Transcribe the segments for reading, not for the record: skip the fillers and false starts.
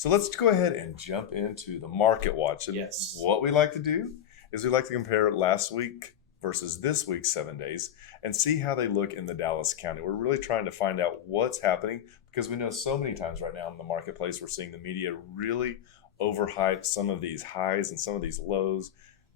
So let's go ahead and jump into the market watch. And Yes. what we like to do is we like to compare last week versus this week's 7 days and see how they look in the Dallas County. We're really trying to find out what's happening because we know so many times right now in the marketplace, we're seeing the media really overhype some of these highs and some of these lows.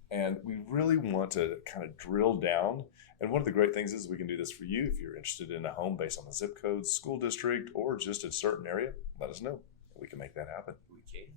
And we really want to kind of drill down. And one of the great things is we can do this for you. If you're interested in a home based on the zip code, school district, or just a certain area, let us know. We can make that happen. We can.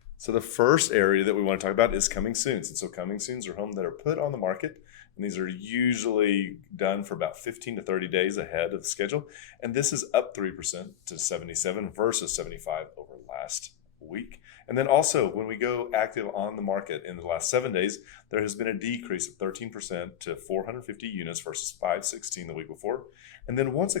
So the first area that we want to talk about is coming soons. And so coming soons are homes that are put on the market. And these are usually done for about 15 to 30 days ahead of the schedule. And this is up 3% to 77 versus 75 over last week. And then also when we go active on the market in the last 7 days, there has been a decrease of 13% to 450 units versus 516 the week before. And then once a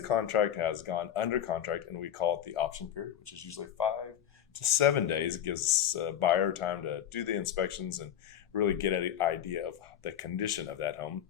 contract has gone under contract, and we call it the option period, which is usually 5 to 7 days, it gives a buyer time to do the inspections and really get an idea of the condition of that home.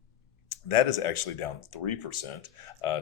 That is actually down 3%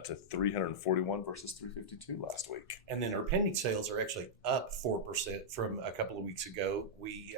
to 341 versus 352 last week. And then our pending sales are actually up 4% from a couple of weeks ago. We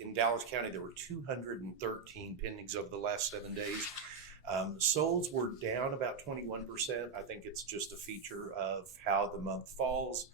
in Dallas County, there were 213 pendings over the last 7 days. Solds were down about 21%. I think it's just a feature of how the month falls.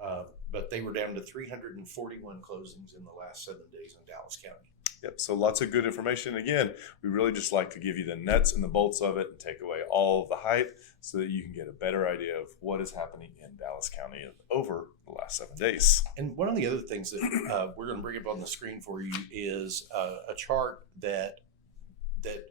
But they were down to 341 closings in the last 7 days in Dallas County. Yep. So lots of good information. Again, we really just like to give you the nuts and the bolts of it and take away all of the hype so that you can get a better idea of what is happening in Dallas County over the last 7 days. And one of the other things that we're going to bring up on the screen for you is a chart that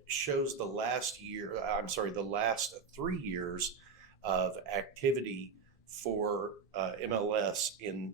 shows the last 3 years of activity for MLS in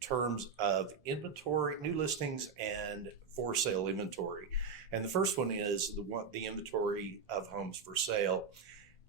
terms of inventory, new listings, and for sale inventory. And the first one is the inventory of homes for sale.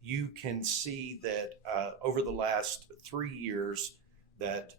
You can see that over the last 3 years that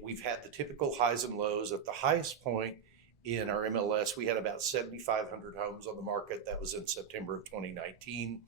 we've had the typical highs and lows. At the highest point in our MLS, we had about 7,500 homes on the market. That was in September of 2019.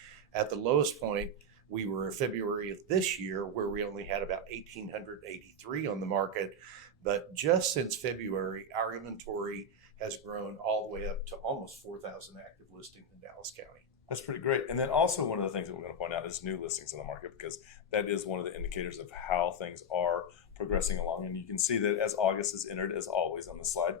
At the lowest point, we were in February of this year, where we only had about 1,883 on the market. But just since February, our inventory has grown all the way up to almost 4,000 active listings in Dallas County. That's pretty great. And then also one of the things that we're going to point out is new listings in the market, because that is one of the indicators of how things are progressing along. And you can see that as August is entered, as always on the slide,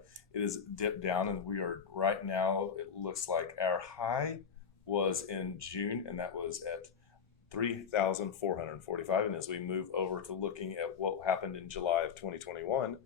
it is dipped down, and we are right now, it looks like our high was in June, and that was at 3,445. And as we move over to looking at what happened in July of 2021,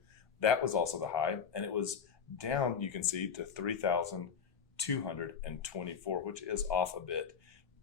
that was also the high, and it was down, you can see, to 3,224, which is off a bit.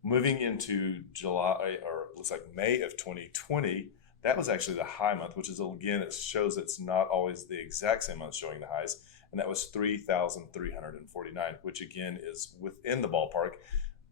Moving into July, or it looks like May of 2020, that was actually the high month, which is, again, it shows it's not always the exact same month showing the highs, and that was 3,349, which again is within the ballpark.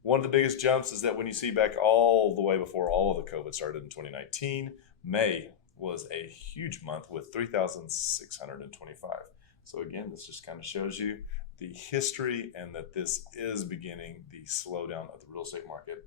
One of the biggest jumps is that when you see back all the way before all of the COVID started in 2019, May was a huge month with 3,625. So again, this just kind of shows you the history and that this is beginning the slowdown of the real estate market.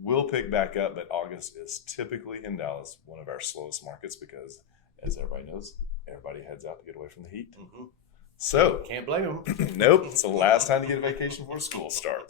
Will pick back up, but August is typically in Dallas one of our slowest markets because, as everybody knows, everybody heads out to get away from the heat. Mm-hmm. So Can't blame them. nope, it's the last time to get a vacation before school starts.